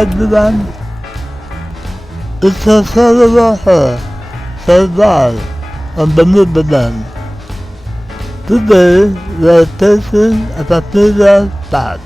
everyone. It's a solo her, survive on the Midland. Today we are tasting a familiar spot,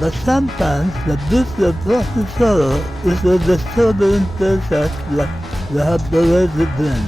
but sometimes the beauty of walking solo is the disturbing places that we have already been.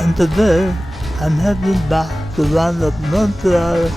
And today I'm heading back to one of Montreal's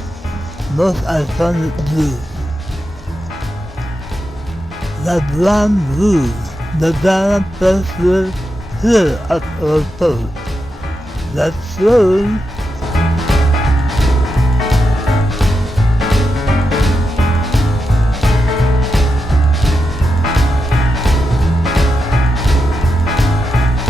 most iconic views, the Grande Roue, the giant festival here at our post. Let's go!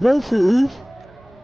This is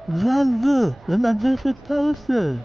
Grande Roue de Montréal.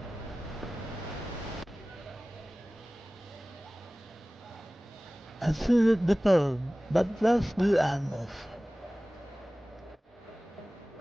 I've seen it before, but let's be honest.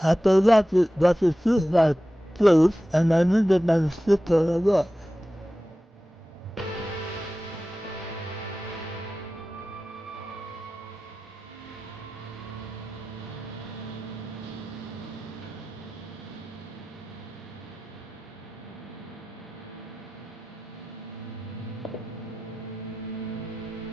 I forgot it, but it feels like truth, and I needed my sister a lot.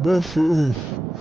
This is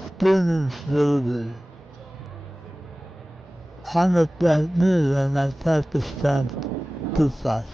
spinning slowly. Almost like me when I try to stand too fast.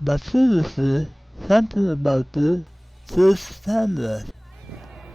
But seriously, something about it feels standard.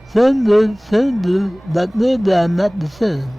Standard, but maybe I'm not the same.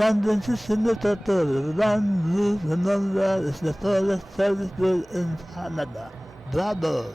126 meters tall, the Grande Roue de Montréal is the tallest Ferris wheel in Canada. Bravo!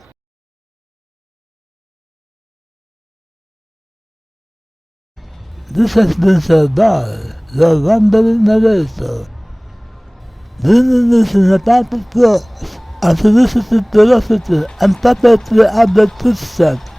This has been said by the wandering narrator, bringing this in a type of thoughts and solicited curiosity and puppetry at the footsteps.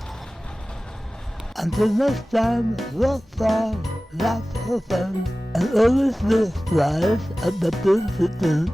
Until next time, walk far, laugh often, and always look twice at the principles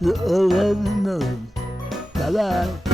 you already know. Bye bye.